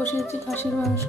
বসিয়েছি খাসির মাংস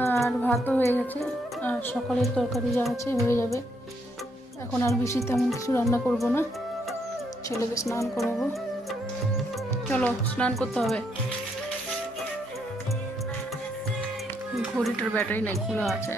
আর ভাতও হয়ে গেছে, আর সকালের তরকারি যা আছে হয়ে যাবে। এখন আর বেশি তেমন কিছু রান্না করব না, ছেলেকে স্নান করাবো। চলো স্নান করতে হবে। ঘড়িটার ব্যাটারি নাই, খোলা আছে।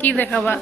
কি দেখাবা?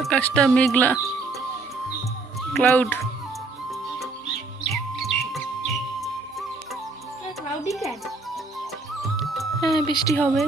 আকাশটা মেঘলা, ক্লাউড। হ্যাঁ বৃষ্টি হবে,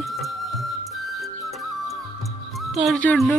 তার জন্য।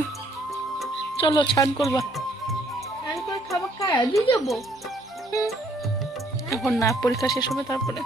চলো স্নান করবা। এখন না, পরীক্ষা শেষ হবে তারপরে।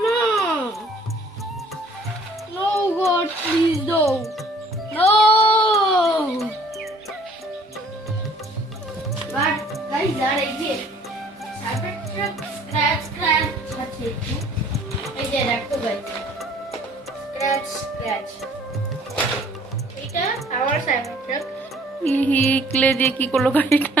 ক্লে দিয়ে কি করলো গাড়িটা?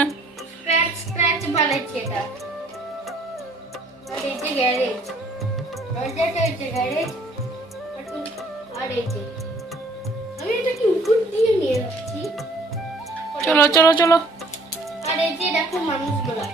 স্ক্র্যাচ বানাচ্ছে এটা। আর এই যে গ্যারেজ, দরজাটা হচ্ছে গ্যারেজ। আর এই যে আমি এটা কি উপর দিয়ে নিয়ে যাচ্ছি। চলো চলো চলো। আর এই যে দেখো মানুষগুলো,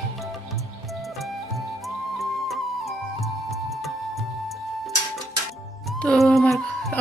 তো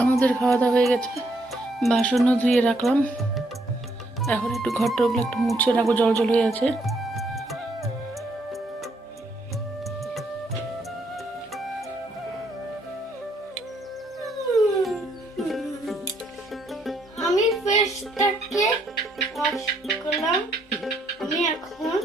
আমাদের খাওয়া দাওয়া হয়ে গেছে, বাসনও ধুয়ে রাখলাম। এখন একটু ঘরটাগুলো একটু মুছে রাখবো, জল জল হয়ে আছে। আমি ফেসটাকে ওয়াশ করলাম। আমি এখন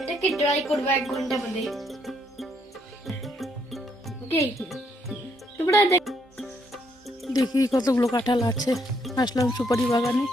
এটাকে ড্রাই করবো 1 ঘন্টা বাদে। ওকে, তোমরা দেখি কতগুলো কাঁঠাল আছে। আসলাম সুপারি বাগানে।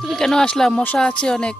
তুমি কেন আসলাম? মশা আছে অনেক।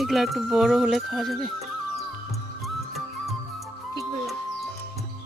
এগুলো একটু বড় হলে খাওয়া যাবে।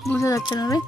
বোঝা যাচ্ছে না রে।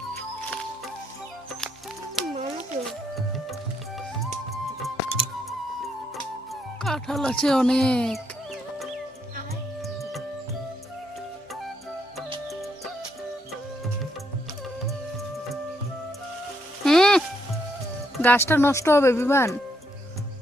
কাঁঠাল আছে অনেক। গাছটা নষ্ট হবে বিমান,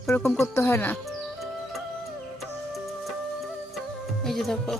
ওরকম করতে হয় না। এই যে দেখো,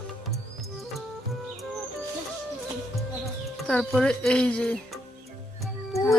তারপরে এই যে,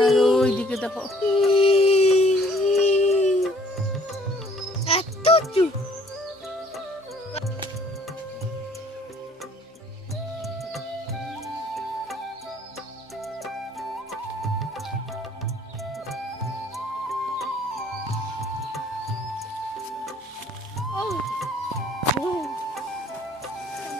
আর ওই দিকে দেখো। এত চুপ।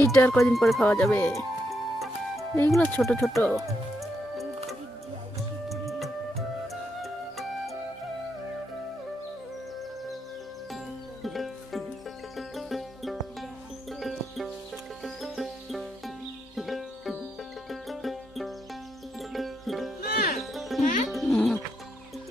এইটা আর কদিন পরে খাওয়া যাবে। এইগুলো ছোট ছোট।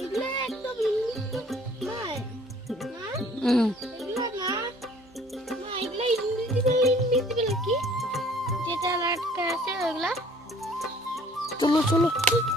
এগুলো একদম ইনভিজিবল কি যেটা লাটকা আছে ওগুলা। চলো চলো,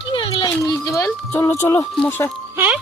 কি ওগুলা ইনভিজিবল? চলো চলো। মশা? হ্যাঁ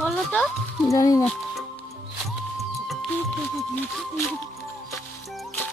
বলো তো। জানি না।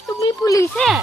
তুমি পুলিশ? হ্যাঁ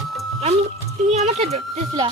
তুমি আমাকে ধরতেছিলা।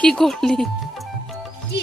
কি করলি? কি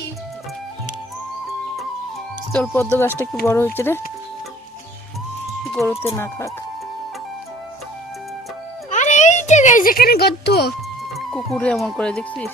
তোর পদ্ম গাছটা কি বড় হয়েছে রে? গরুতে না খাক। আরে এই জায়গায় যেখানে গর্ত। কুকুরে এমন করে দেখছিস?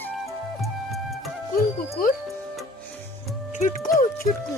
কোন কুকুর? ছুটকু ছুটকু।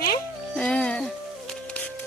হ্যাঁ হ্যাঁ,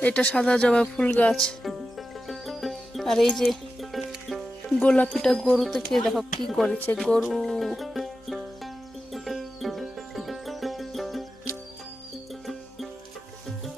এটা সাদা জবা ফুল গাছ। আর এই যে গোলাপিটা গরুতে খেয়ে দেখো কি করেছে গরু।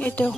এটাও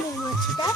মৌমাছিটা।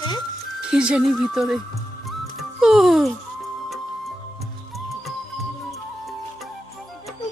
হ্যাঁ কি জানি ভিতরে। ও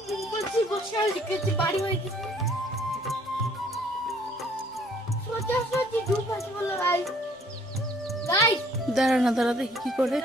মৌমাছি বসে লিখেছে বাড়ি হয়ে গেছে। সোজা সোজা ধূপ আছে বলো গাইস। গাইস দাঁড়া না, দাঁড়া দেখি কি করে।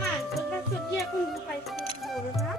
মা সোজা সোজা এখন ধূপ আছে বলো না।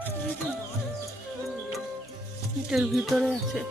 এটার ভিতরে আছে।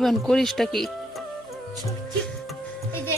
বিমান করিসটা কি? এই যে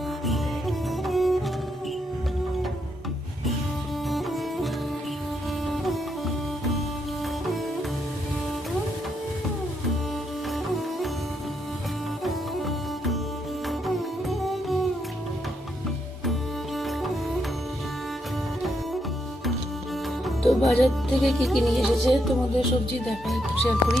তো বাজার থেকে কি কি নিয়ে এসেছে তোমাদের সবজি দেখাই, একটু শেয়ার করি।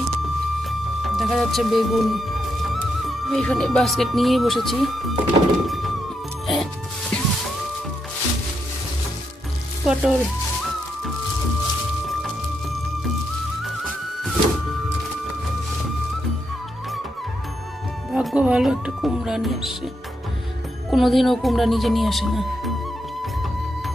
দেখা যাচ্ছে বেগুন, আমি এখানে বাস্কেট নিয়েই বসেছি। পটল, ভাগ্য ভালো একটা কুমড়া নিয়ে আসছে, কোনোদিনও কুমড়া নিজে নিয়ে আসে না,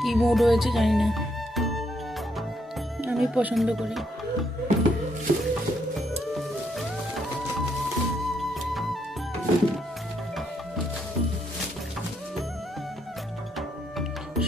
কি মুড হয়েছে জানি না, আমি পছন্দ করি।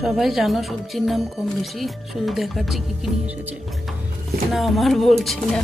সবাই জানো সবজির নাম কম বেশি, শুধু দেখাচ্ছি কি কি নিয়ে এসেছে, না আমার বলছি না।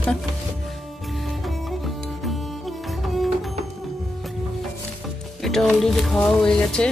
এটা অলরেডি খাওয়া হয়ে গেছে,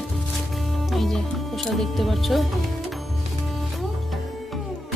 এই যে খোসা দেখতে পাচ্ছ,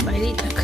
বাইরেই থাক।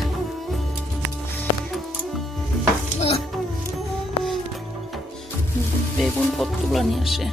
বেগুন কতগুলো নিয়ে আসে,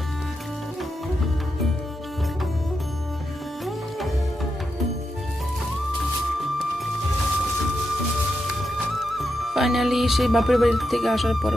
ফাইনালি সেই বাপের বাড়ি থেকে আসার পর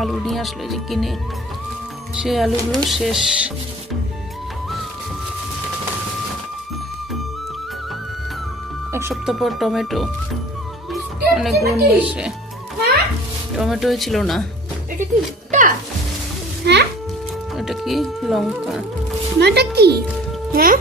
আলু নিয়ে আসলো, যে কিনে, সেই আলুগুলো শেষ। এক সপ্তাহ পর টমেটো অনেকগুলো নিয়ে আসে, টমেটোই ছিল না। এটা কি ভুট্টা? হ্যাঁ এটা কি লঙ্কা? না এটা কি? হ্যাঁ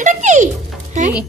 এটা কি? হ্যাঁ কি?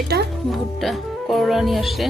এটা ভুট্টা। করলা নিয়ে আসে,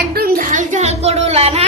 একদম ঝাল ঝাল করলা না?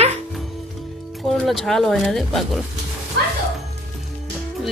করলা ঝাল হয় না রে পাগল।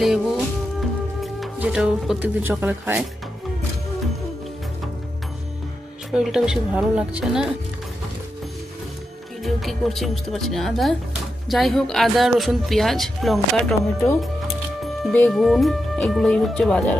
লেবু, যেটা ও প্রত্যেকদিন সকালে খায়। শরীরটা বেশি ভালো লাগছে না, ভিডিও কি করছি বুঝতে পারছি না। আদা, যাই হোক, আদা, রসুন, পেঁয়াজ, লঙ্কা, টমেটো, বেগুন, এগুলোই হচ্ছে বাজার।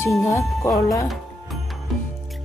ঝিঙ্গা, করলা,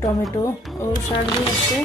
টমেটো ও শাক নিয়ে আসছে,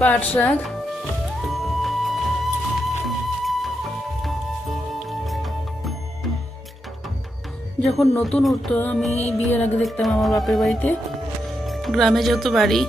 পাট শাক, যখন নতুন উঠতো, আমি বিয়ের আগে দেখতাম আমার বাপের বাড়িতে, গ্রামে যেহেতু বাড়ি,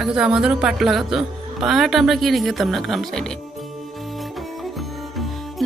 আগে তো আমাদেরও পাট লাগাতো, পাট আমরা কিনে খেতাম না গ্রাম সাইডে,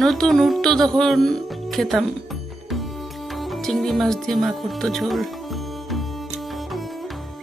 নতুন উঠতো তখন খেতাম, চিংড়ি মাছ দিয়ে মা করতো ঝোল,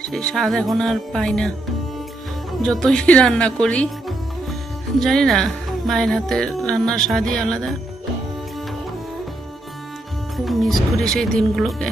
সেই স্বাদ এখন আর পাই না, যতই রান্না করি। জানি না, মায়ের হাতের রান্নার স্বাদই আলাদা, খুব মিস করি সেই দিনগুলোকে।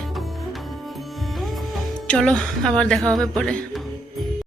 চলো আবার দেখা হবে পরে।